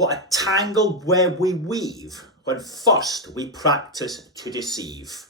What a tangled web we weave when first we practice to deceive.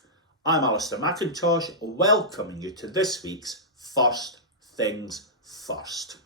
I'm Alistair McIntosh, welcoming you to this week's First Things First.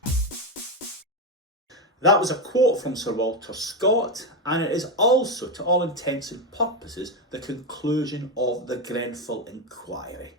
That was a quote from Sir Walter Scott, and it is also, to all intents and purposes, the conclusion of the Grenfell Inquiry.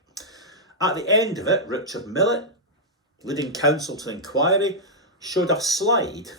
At the end of it, Richard Millett, leading counsel to the inquiry, showed a slide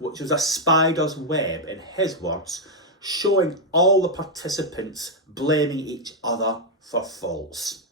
which was a spider's web, in his words, showing all the participants blaming each other for faults.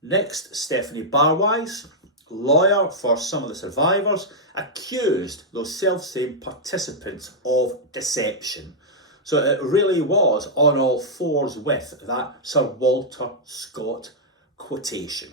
Next, Stephanie Barwise, lawyer for some of the survivors, accused those self-same participants of deception. So it really was on all fours with that Sir Walter Scott quotation.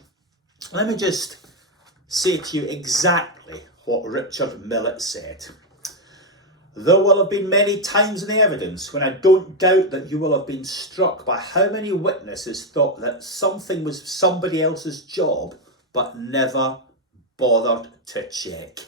Let me just say to you exactly what Richard Millett said. There will have been many times in the evidence when I don't doubt that you will have been struck by how many witnesses thought that something was somebody else's job but never bothered to check.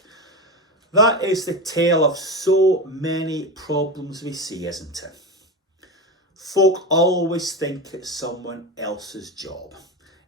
That is the tale of so many problems we see, isn't it? Folk always think it's someone else's job.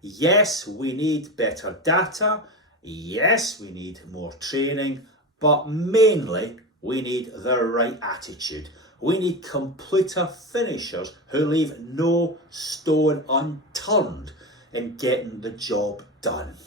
Yes, we need better data. Yes, we need more training, but mainly we need the right attitude. We need completer finishers who leave no stone unturned in getting the job done.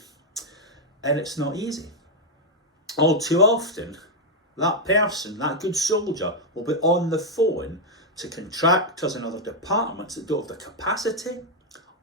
And it's not easy. All too often, that person, that good soldier, will be on the phone to contractors and other departments that don't have the capacity,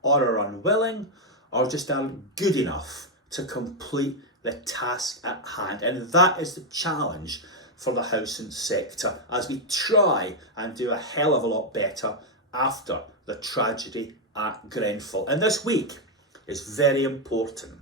or are unwilling, or just aren't good enough to complete the task at hand. And that is the challenge for the housing sector as we try and do a hell of a lot better after the tragedy at Grenfell. And this week is very important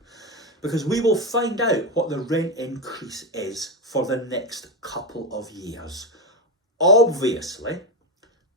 because we will find out what the rent increase is for the next couple of years. Obviously,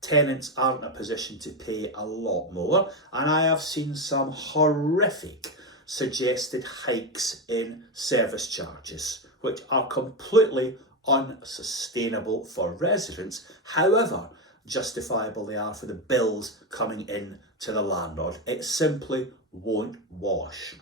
tenants aren't in a position to pay a lot more, and I have seen some horrific suggested hikes in service charges, which are completely unsustainable for residents, however justifiable they are for the bills coming in to the landlord. It simply won't wash.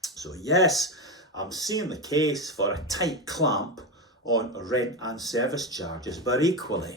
So yes, I'm seeing the case for a tight clamp on rent and service charges, but equally,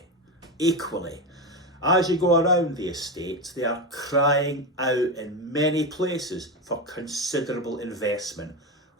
as you go around the estates, they are crying out in many places for considerable investment.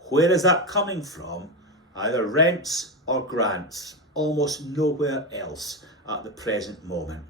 Where is that coming from? Either rents or grants. Almost nowhere else at the present moment.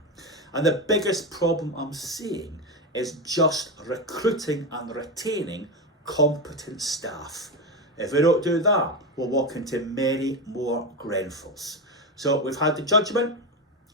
And the biggest problem I'm seeing is just recruiting and retaining competent staff. If we don't do that, we'll walk into many more Grenfells. So we've had the judgment.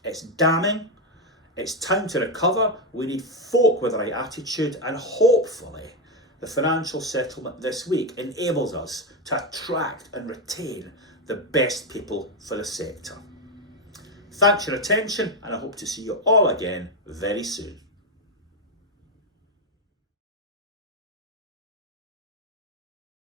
It's damning. It's time to recover. We need folk with the right attitude, and hopefully the financial settlement this week enables us to attract and retain the best people for the sector. Thanks for your attention, and I hope to see you all again very soon.